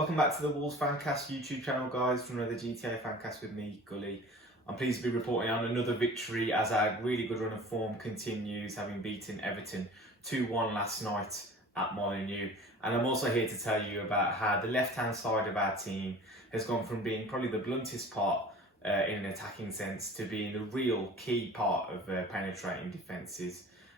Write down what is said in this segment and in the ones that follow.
Welcome back to the Wolves Fancast YouTube channel, guys, for another GTA Fancast with me, Gully. I'm pleased to be reporting on another victory as our really good run of form continues, having beaten Everton 2-1 last night at Molineux. And I'm also here to tell you about how the left-hand side of our team has gone from being probably the bluntest part in an attacking sense to being the real key part of penetrating defences,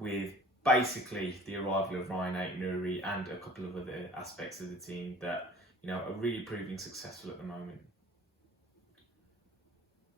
with basically the arrival of Ryan Aït-Nouri and a couple of other aspects of the team that are really proving successful at the moment.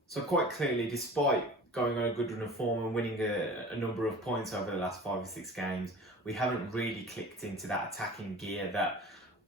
So quite clearly, despite going on a good run of form and winning a number of points over the last 5 or 6 games, we haven't really clicked into that attacking gear that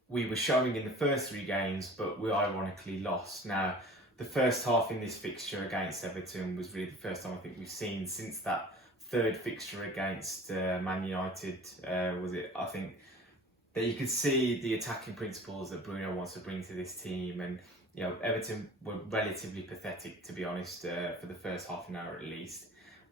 we were showing in the first 3 games, but we ironically lost. Now, the first half in this fixture against Everton was really the first time I think we've seen since that third fixture against Man United, I think, that you could see the attacking principles that Bruno wants to bring to this team. And Everton were relatively pathetic, to be honest, for the first half an hour at least,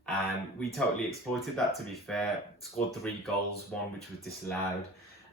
and we totally exploited that, to be fair. Scored 3 goals, 1 which was disallowed,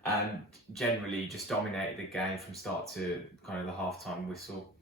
and generally just dominated the game from start to kind of the half-time whistle.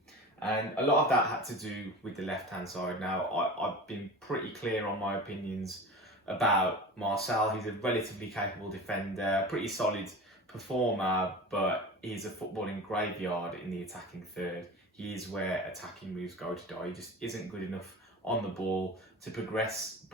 And a lot of that had to do with the left-hand side. Now, I've been pretty clear on my opinions about Marcel. He's a relatively capable defender, pretty solid performer, but he's a footballing graveyard in the attacking third. He is where attacking moves go to die. He just isn't good enough on the ball to progress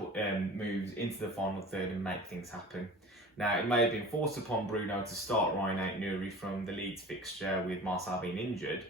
moves into the final third and make things happen. Now, it may have been forced upon Bruno to start Ryan Aït-Nouri from the Leeds fixture with Marcel being injured,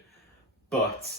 but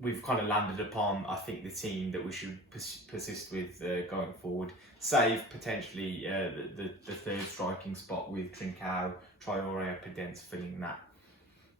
we've kind of landed upon, I think, the team that we should persist with going forward, save potentially the third striking spot with Trincao, Traoré, Pedence filling that.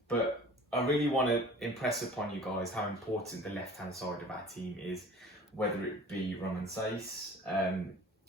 But I really want to impress upon you guys how important the left-hand side of our team is, whether it be Romain Saiss,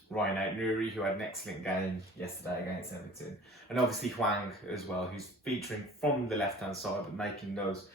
Ryan Aït-Nouri, who had an excellent game yesterday against Everton, and obviously Hwang as well, who's featuring from the left-hand side but making those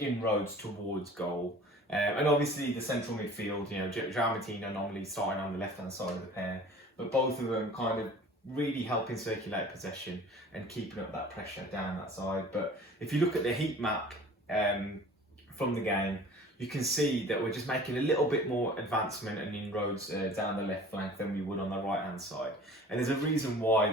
inroads towards goal. And obviously the central midfield, João Moutinho normally starting on the left-hand side of the pair, but both of them kind of really helping circulate possession and keeping up that pressure down that side. But if you look at the heat map from the game, you can see that we're just making a little bit more advancement and inroads down the left flank than we would on the right-hand side. And there's a reason why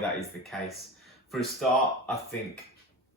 that is the case. For a start, I think,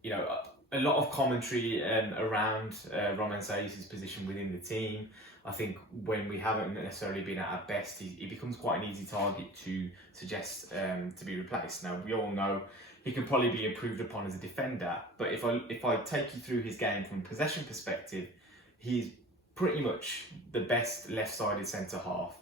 a lot of commentary around Romain Saïss' position within the team. I think when we haven't necessarily been at our best, he becomes quite an easy target to suggest to be replaced. Now, we all know he can probably be improved upon as a defender, but if I take you through his game from a possession perspective, he's pretty much the best left-sided centre-half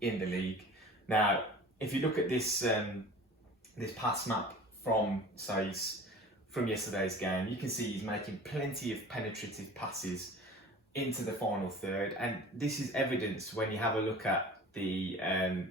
in the league. Now, if you look at this pass map from Saiss from yesterday's game, you can see he's making plenty of penetrative passes into the final third, and this is evidenced when you have a look at the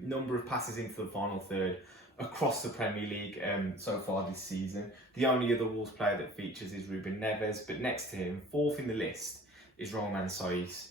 number of passes into the final third across the Premier League so far this season. The only other Wolves player that features is Ruben Neves, but next to him, 4th in the list, is Romain Saiss.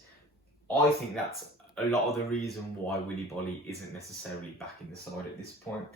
I think that's a lot of the reason why Willy Bolly isn't necessarily back in the side at this point.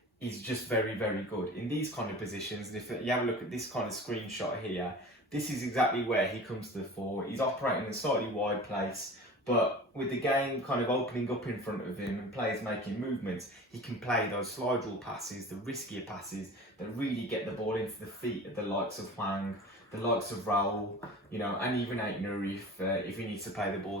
He's just very, very good in these kind of positions. And if you have a look at this kind of screenshot here, this is exactly where he comes to the fore. He's operating in a slightly wide place, but with the game kind of opening up in front of him and players making movements, he can play those slide rule passes, the riskier passes that really get the ball into the feet of the likes of Hwang, the likes of Raul, and even Aït-Nouri if he needs to play the ball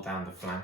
down the flank.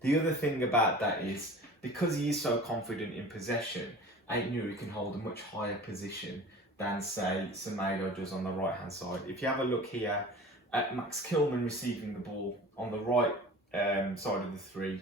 The other thing about that is, because he is so confident in possession, Aït-Nouri can hold a much higher position than, say, Semedo does on the right-hand side. If you have a look here at Max Kilman receiving the ball on the right side of the 3,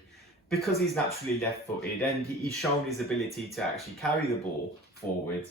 because he's naturally left-footed and he's shown his ability to actually carry the ball forward,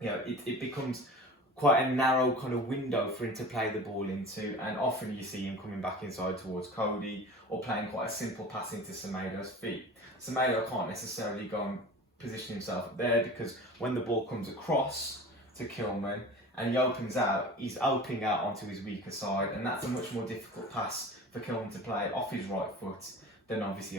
it becomes quite a narrow kind of window for him to play the ball into, and often you see him coming back inside towards Cody or playing quite a simple pass into Semedo's feet. Semedo can't necessarily go and position himself up there, because when the ball comes across to Kilman and he opens out, he's opening out onto his weaker side, and that's a much more difficult pass for Kilman to play off his right foot than obviously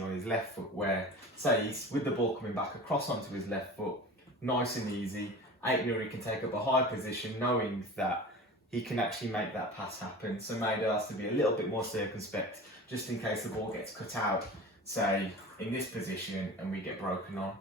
on his left foot, where, say, he's with the ball coming back across onto his left foot, nice and easy, Aït-Nouri can take up a high position knowing that he can actually make that pass happen. So Semedo has to be a little bit more circumspect, just in case the ball gets cut out, say, in this position, and we get broken on.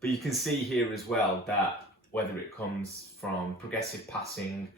But you can see here as well that whether it comes from progressive passing,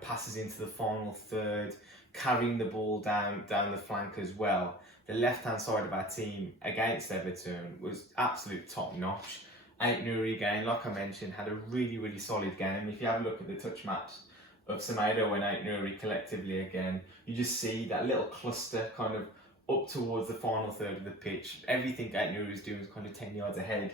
passes into the final third, carrying the ball down the flank as well, the left-hand side of our team against Everton was absolute top-notch. Ait-Nouri again, like I mentioned, had a really, really solid game. If you have a look at the touch maps of Semedo and Ait-Nouri collectively again, you just see that little cluster kind of up towards the final third of the pitch. Everything Ait-Nouri was doing was kind of 10 yards ahead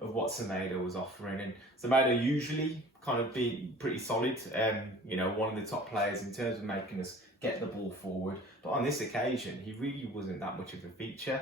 of what Semedo was offering, and Semedo usually kind of being pretty solid, one of the top players in terms of making us get the ball forward. But on this occasion, he really wasn't that much of a feature,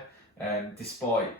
despite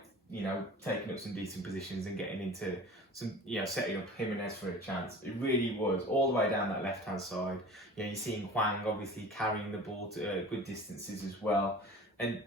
taking up some decent positions and getting into some, setting up Jimenez for a chance. It really was all the way down that left-hand side. You're seeing Hwang obviously carrying the ball to good distances as well, and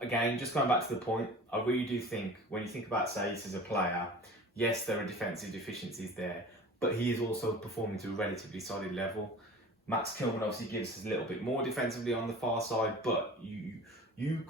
again, just going back to the point, I really do think when you think about Saiss as a player, yes, there are defensive deficiencies there, but he is also performing to a relatively solid level. Max Kilman obviously gives us a little bit more defensively on the far side, but you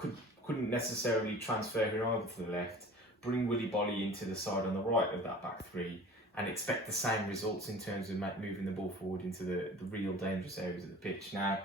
couldn't necessarily transfer him over to the left, bring Willy Bolly into the side on the right of that back three, and expect the same results in terms of moving the ball forward into the real dangerous areas of the pitch. Now,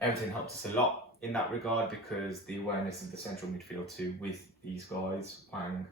Everton helped us a lot in that regard because the awareness of the central midfield too with these guys, Hwang,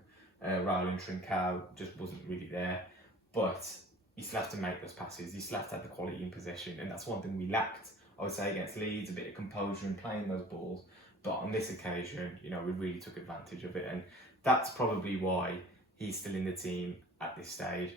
Raul and Trincao, just wasn't really there. But you still have to make those passes, you still have to have the quality in possession, and that's one thing we lacked, I would say, against Leeds, a bit of composure in playing those balls. But on this occasion, we really took advantage of it, and that's probably why he's still in the team at this stage.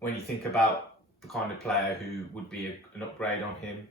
When you think about the kind of player who would be an upgrade on him,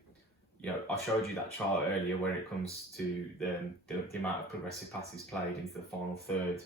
I showed you that chart earlier where it comes to the amount of progressive passes played into the final third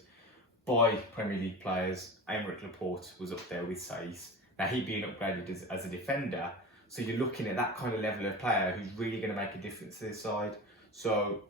by Premier League players. Aymeric Laporte was up there with Saiss. Now, he'd being upgraded as a defender, so you're looking at that kind of level of player who's really going to make a difference to this side. So,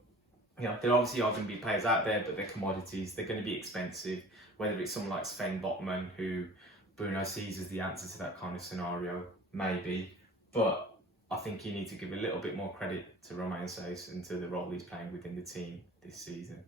there obviously are going to be players out there, but they're commodities. They're going to be expensive, whether it's someone like Sven Botman, who Bruno sees as the answer to that kind of scenario, maybe. But I think you need to give a little bit more credit to Romain Saiss and to the role he's playing within the team this season.